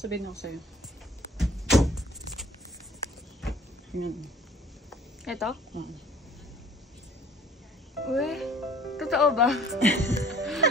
Sabihin ako sa'yo. Yan. Ito? Oo. Uy, totoo ba?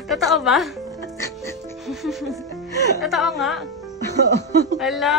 Totoo ba? Totoo nga? Hala!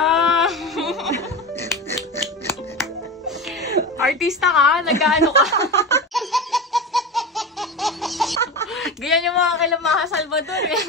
Artista ka? Nag-ano ka? Ganyan yung mga kila Maha Salvador eh.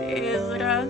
Si Ezra.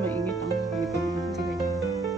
Maingit ang ngipin mo. Sige.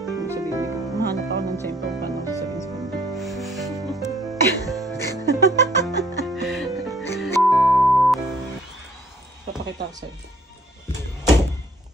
Kung sabihin ko, mahanap ako ng tiyempo kung paano ako sabihin sa kanya. Papakita ko sa'yo.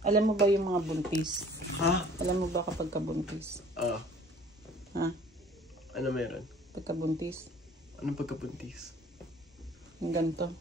Alam mo ba yung mga buntis? Ha? Alam mo ba kapag kabuntis? Oo. Ha? Ano meron? Pagkabuntis? Anong pagkabuntis? Yung ganito.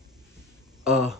Oo.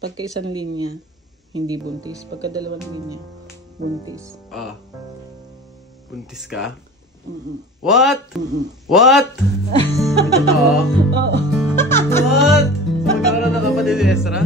Pagka isang linya, hindi buntis. Pagka dalawang linya, buntis. Oo. Buntis ka? Mm-mm. What? Mm-mm. What? Ito? Oo. What? Magkakaroon na kapatid ni Ezra?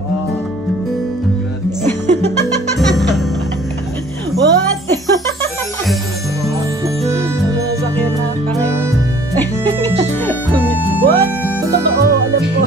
Oo. Congrats. What? Sakyan na. What? Totoo, alam ko.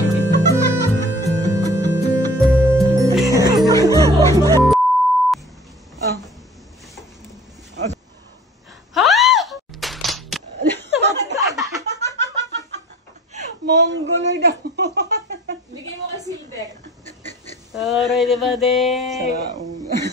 Mongoloid ako. Bigay mo ka silver. Alright, diba, Dek?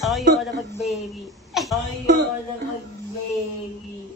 Ayaw na mag-baby. Ayaw na mag-baby.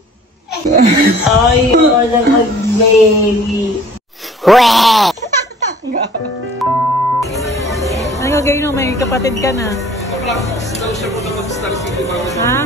Ayaw na mag-baby. Ano gagawin mo? May kapatid ka na. Ha?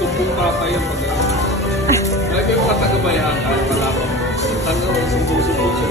Sumpong tatay yung pag-aaral. Lagi yung katagabayan kahit wala pa. Tangang mo, sumpong-sumpong siya.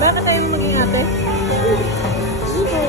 Bakit tayo maging ate?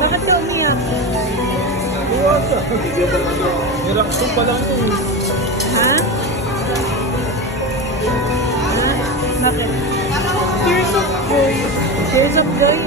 Bakit ka umiyak? Buwasa. Nirakso pa lang yun. Ha? Ha? Bakit? Tears of joy. Tears of joy?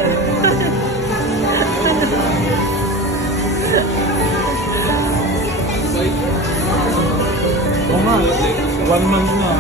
Oo nga. 1 month na.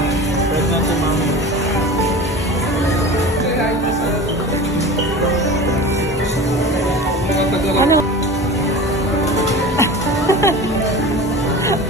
Pregnant si mami. Ano?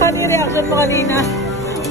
Ano yung reaction mo kanina?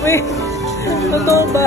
Wait, totoo ba?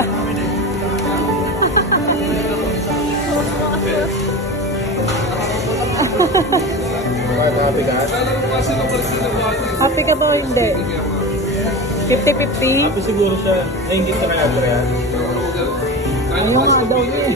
Happy ka ba o hindi? 50-50? Happy siguro siya. Naingit ka kaya ba yan? Ayaw nga daw niya eh.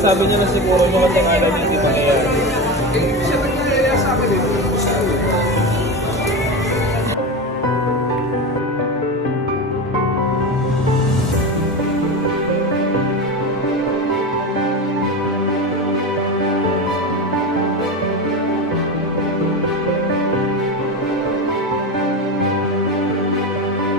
Sabi niya na siguro mga tingalan niya hindi mangyayari. Siya nagkakaya sa akin eh.